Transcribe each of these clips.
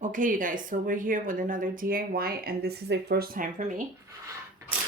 Okay, you guys, so we're here with another DIY, and this is a first time for me.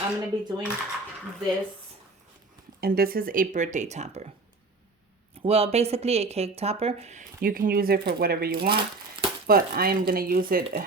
I'm going to be doing this, and this is a birthday topper. Well, basically a cake topper. You can use it for whatever you want, but I am going to use it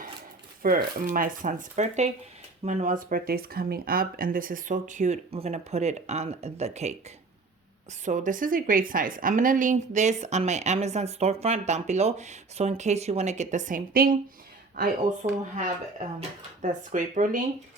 for my son's birthday. Manuel's birthday is coming up, and this is so cute. We're going to put it on the cake. So this is a great size. I'm going to link this on my Amazon storefront down below. So in case you want to get the same thing. I also have the scraper link,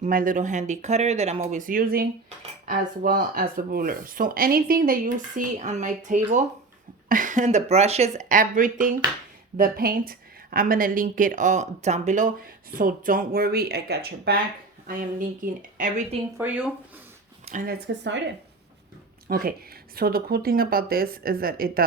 my little handy cutter that I'm always using, as well as the ruler. So anything that you see on my table, the brushes, everything, the paint, I'm going to link it all down below. So don't worry, I got your back. I am linking everything for you. And let's get started. Okay, so the cool thing about this is that it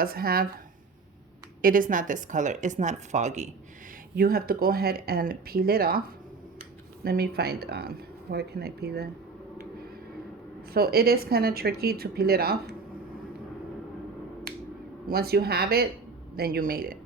is not this color. It's not foggy. You have to go ahead and peel it off. Let me find, where can I peel it? So it is kind of tricky to peel it off. Once you have it, then you made it.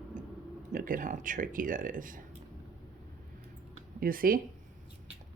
Look at how tricky that is. You see?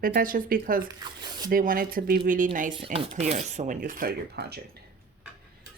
But that's just because they want it to be really nice and clear so when you start your project.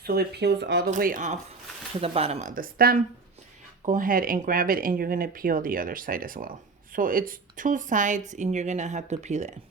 So it peels all the way off to the bottom of the stem. Go ahead and grab it, and you're going to peel the other side as well. So it's two sides, and you're going to have to peel it.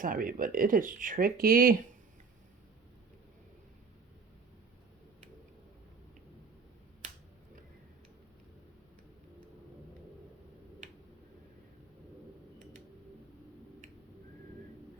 Sorry, but it is tricky.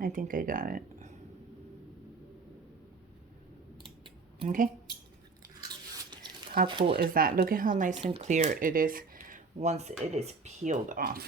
I think I got it. Okay. How cool is that? Look at how nice and clear it is once it is peeled off.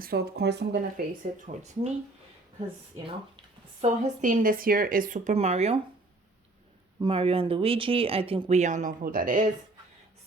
So of course I'm gonna face it towards me because, you know. So his theme this year is Super Mario. Mario and Luigi. I think we all know who that is.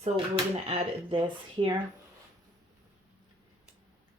So we're gonna add this here.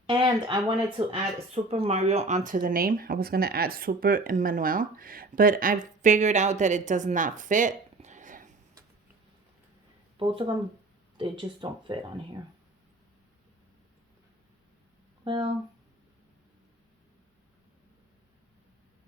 And I wanted to add Super Mario onto the name. I was gonna add Super Emmanuel, but I figured out that it does not fit. Both of them, they just don't fit on here. Well,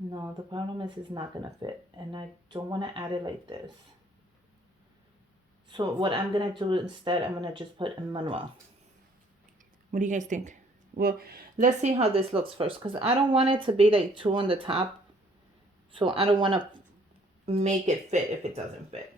no, the problem is it's not gonna fit, and I don't want to add it like this. So what I'm gonna do instead, I'm gonna just put Emmanuel. What do you guys think? Well, let's see how this looks first, because I don't want it to be like two on the top. So I don't want to make it fit if it doesn't fit.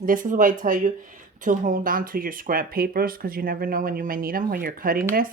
This is why I tell you to hold on to your scrap papers, because you never know when you might need them when you're cutting this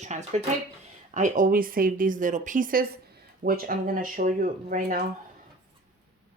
transfer tape. I always save these little pieces, which I'm going to show you right now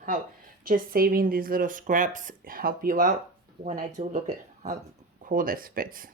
how just saving these little scraps help you out when I do. Look at how cool this fits.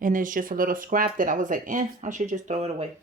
And it's just a little scrap that I was like, I should just throw it away.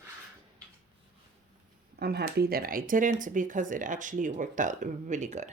I'm happy that I didn't, because it actually worked out really good.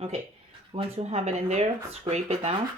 Okay, once you have it in there, scrape it down.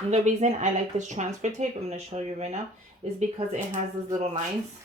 And the reason I like this transfer tape, I'm going to show you right now, is because it has those little lines.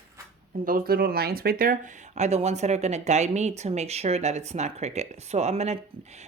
And those little lines right there are the ones that are going to guide me to make sure that it's not crooked. So I'm going to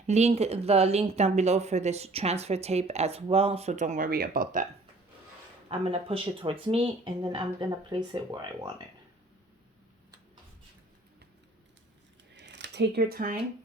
link the link down below for this transfer tape as well. So don't worry about that. I'm going to push it towards me, and then I'm going to place it where I want it. Take your time.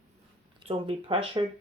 Don't be pressured.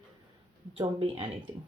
Don't be anything.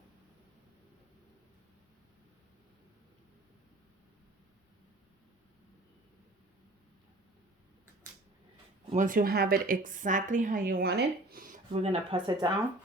Once you have it exactly how you want it, we're going to press it down.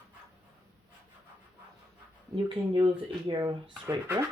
You can use your scraper.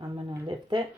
I'm going to lift it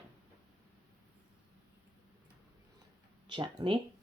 gently.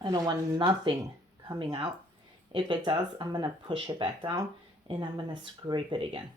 I don't want nothing coming out. If it does, I'm going to push it back down, and I'm going to scrape it again.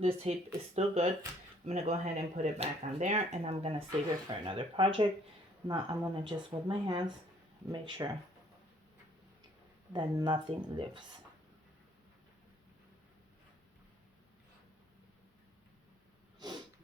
This tape is still good. I'm gonna go ahead and put it back on there, and I'm gonna save it for another project. Now I'm gonna just with my hands make sure that nothing lifts.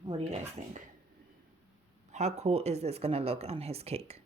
What do you guys think? How cool is this gonna look on his cake?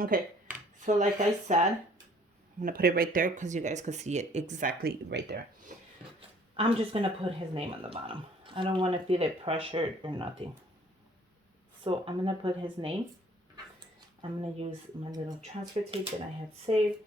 Okay, so like I said, I'm gonna put it right there because you guys can see it exactly right there. I'm just gonna put his name on the bottom. I don't want to feel it pressured or nothing. So I'm gonna put his name. I'm gonna use my little transfer tape that I had saved.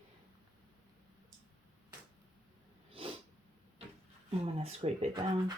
I'm gonna scrape it down.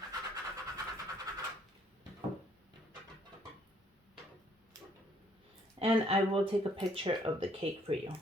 And I will take a picture of the cake for you.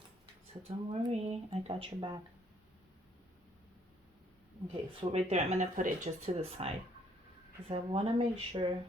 So don't worry, I got your back. Okay, so right there, I'm gonna put it just to the side because I wanna make sure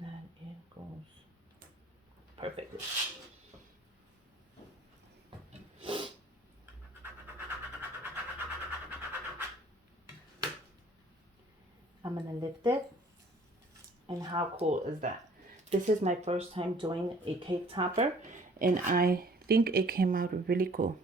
that it goes perfectly. I'm gonna lift it. And how cool is that? This is my first time doing a cake topper, and I think it came out really cool.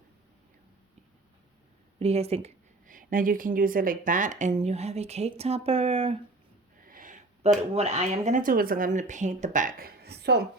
What do you guys think? Now you can use it like that and you have a cake topper. But what I am gonna do is I'm gonna paint the back. So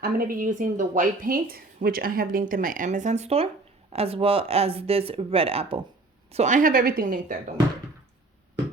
I'm gonna be using the white paint, which I have linked in my Amazon store, as well as this red apple. So I have everything linked there, don't worry.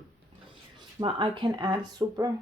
Now I can add super.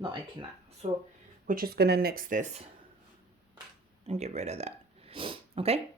No, I cannot. So we're just gonna nix this and get rid of that. Okay?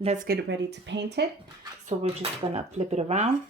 Let's get ready to paint it. So we're just gonna flip it around.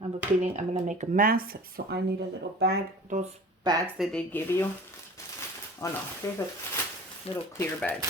I have a feeling I'm gonna make a mess, so I need a little bag. Those bags that they give you. Oh no, there's a little clear bag.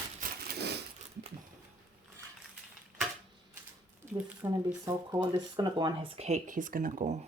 This is gonna be so cool. This is gonna go on his cake. He's gonna go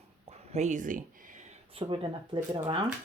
crazy. So we're gonna flip it around.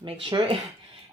Make sure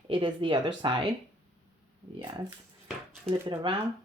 it is the other side. Yes. Flip it around.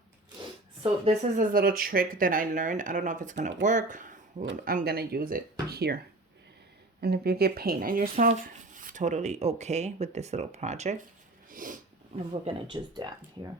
So this is a little trick that I learned. I don't know if it's gonna work. I'm gonna use it here. And if you get paint on yourself, totally okay with this little project. And we're gonna just dab here.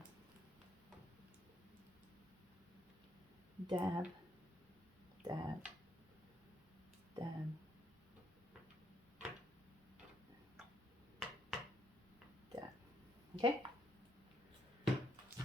Dab, dab, dab. Dab. Okay?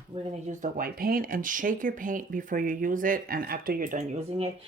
We're gonna use the white paint, and shake your paint before you use it and after you're done using it,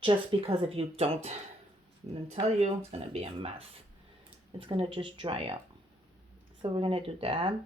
just because if you don't, I'm gonna tell you, it's gonna be a mess. It's gonna just dry up. So we're gonna do dab,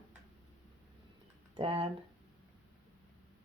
dab,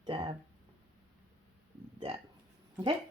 dab, dab. Okay?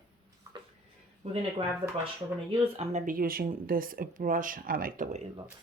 We're gonna grab the brush we're gonna use. I'm gonna be using this brush. I like the way it looks.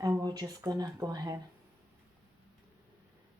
And we're just gonna go ahead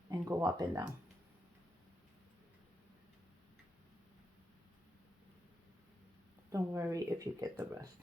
and go up and down. Don't worry if you get the rest.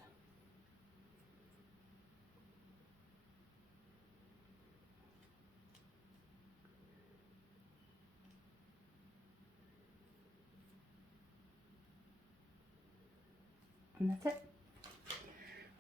And that's it.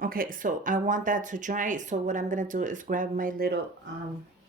Okay, so I want that to dry. So what I'm gonna do is grab my little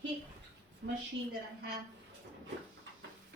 heat machine that I have.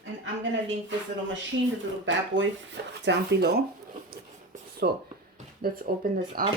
And I'm gonna link this little machine, this little bad boy, down below. So let's open this up.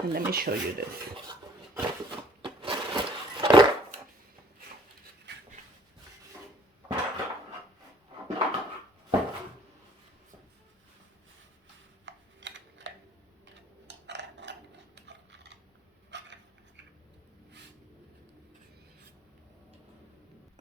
And let me show you this.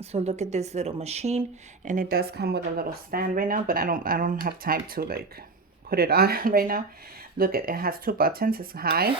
So look at this little machine, and it does come with a little stand right now, but I don't have time to like put it on right now. Look at it has two buttons. It's high,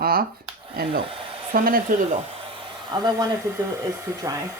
off, and low. So I'm gonna do the low. All I wanted to do is to dry.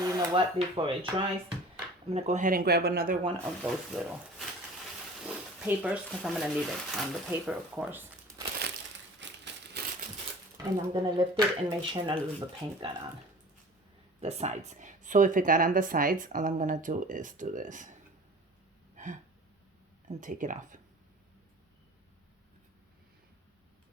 You know what? Before it dries, I'm gonna go ahead and grab another one of those little papers because I'm going to leave it on the paper, of course. And I'm going to lift it and make sure none of the paint got on the sides. So if it got on the sides, all I'm going to do is do this and take it off.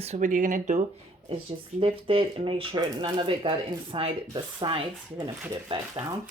So what you're going to do is just lift it and make sure none of it got inside the sides. You're going to put it back down.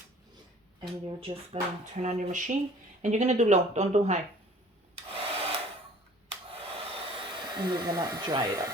And you're just going to turn on your machine. And you're going to do low. Don't do high. And you're going to dry it up.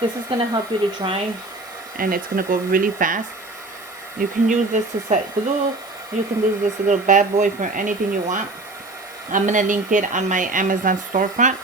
This is going to help you to dry. And it's going to go really fast. You can use this to set glue. You can use this little bad boy for anything you want. I'm going to link it on my Amazon storefront,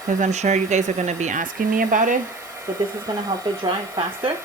because I'm sure you guys are going to be asking me about it. But this is going to help it dry faster.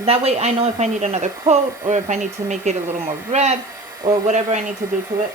That way I know if I need another coat, or if I need to make it a little more red, or whatever I need to do to it.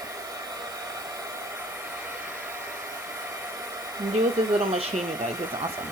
Use this little machine, you guys. It's awesome.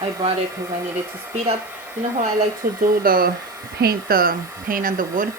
I bought it because I needed to speed up. You know how I like to do the paint on the wood?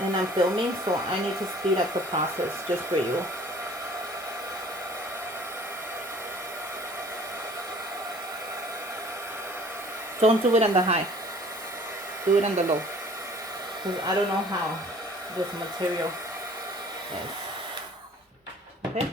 And I'm filming, so I need to speed up the process just for you. Don't do it on the high. Do it on the low. Because I don't know how this material is. Okay?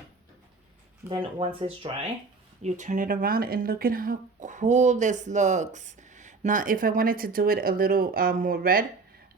Then once it's dry, you turn it around and look at how cool this looks. Now, if I wanted to do it a little more red,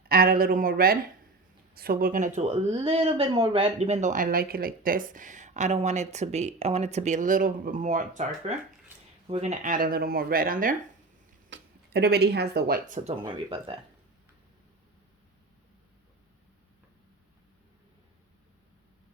add a little more red. So we're going to do a little bit more red, even though I like it like this. I want it to be a little more darker. We're going to add a little more red on there. It already has the white, so don't worry about that.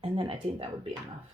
And then I think that would be enough.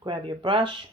Grab your brush.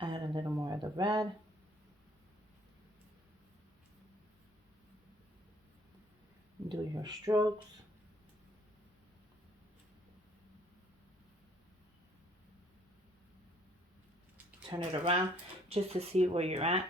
Add a little more of the red. Do your strokes. Turn it around just to see where you're at.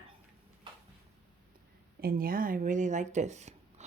And yeah, I really like this.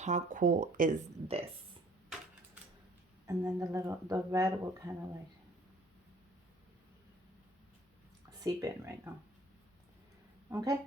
How cool is this? And then the red will kind of like seep in right now. Okay,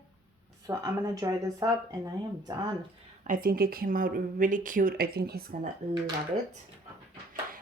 so I'm gonna dry this up and I am done. I think it came out really cute. I think he's gonna love it.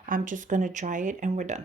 I'm just gonna dry it and we're done.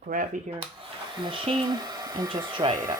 Grab your machine and just dry it up.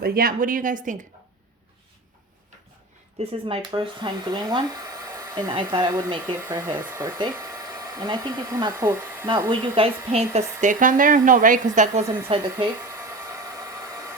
But yeah, what do you guys think? This is my first time doing one, and I thought I would make it for his birthday. And I think it came out cool. Now, will you guys paint the stick on there? No, right? Because that goes inside the cake.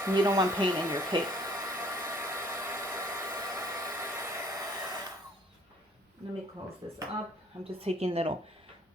And you don't want paint in your cake. Let me close this up. I'm just taking little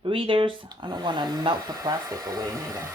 breathers. I don't want to melt the plastic away neither.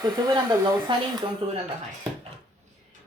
So do it on the low setting, don't do it on the high.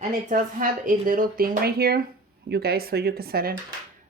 And it does have a little thing right here, you guys, so you can set it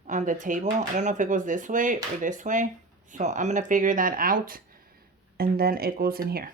on the table. I don't know if it goes this way or this way. So I'm going to figure that out. And then it goes in here.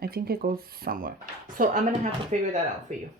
I think it goes somewhere. So I'm going to have to figure that out for you.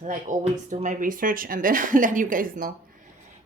Like always, do my research and then let you guys know.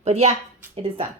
But yeah, it is done.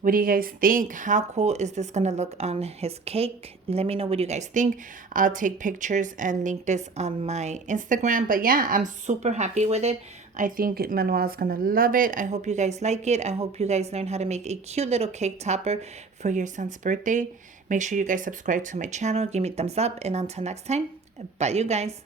What do you guys think? How cool is this gonna look on his cake? Let me know what you guys think. I'll take pictures and link this on my Instagram. But yeah, I'm super happy with it. I think Manuel's gonna love it. I hope you guys like it. I hope you guys learn how to make a cute little cake topper for your son's birthday. Make sure you guys subscribe to my channel. Give me a thumbs up. And until next time, bye you guys.